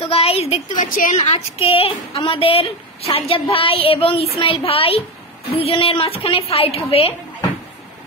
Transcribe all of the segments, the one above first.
তো গাইস দেখতে পাচ্ছেন আজকে আমাদের সাজ্জাদ ভাই এবং ইসমাইল ভাই দুজনের মাঝখানে ফাইট হবে।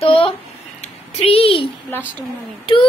তো 3 last 2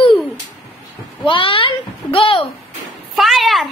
1 go fire.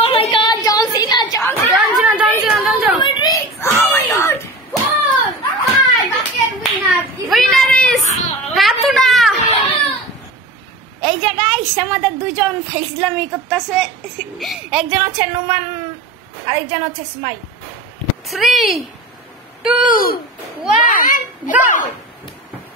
Oh my god, John Cena. Oh my god. Winner is Hatuna. এই যে গাইস আমাদের দুইজন ফাইজলামি করতেছে, একজন হচ্ছে নুমান আর একজন হচ্ছে স্মাইল। 3 2 1 গো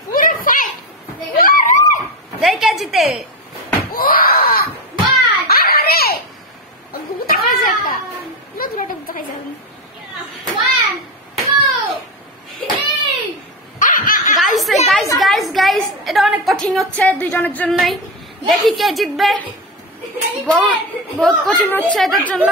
ফুল ফাইট। দেখে জিতে আরে গুতা খাইছে একটা না দুটো গুতা খাইছে। 1 2 গাইস এটা অনেক কঠিন হচ্ছে দুইজনের জন্যই। দেখি কে জিতবে, বহুত কঠিন হচ্ছে এদের জন্য।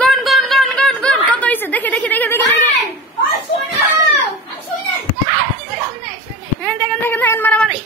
গন কত হয়েছে দেখে হ্যাঁ দেখেন মারামারি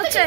হচ্ছে।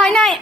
হয় নাই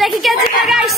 দেখি কে জিতবে গাইস।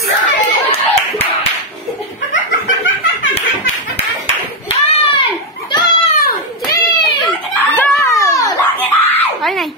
হয় নাই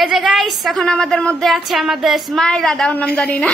এই যে গাইস এখন আমাদের মধ্যে আছে আমাদের স্মাইল, আর ওর নাম জানি না।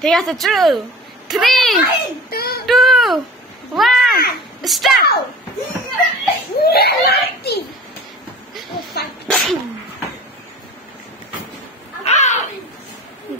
ঠিক আছে 2 3 2 1 স্টার্ট।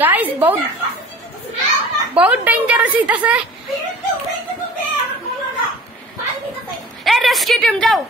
গাইস बहुत डेंजरस হইতাছে। এ রেস্কিউ টিম যাও।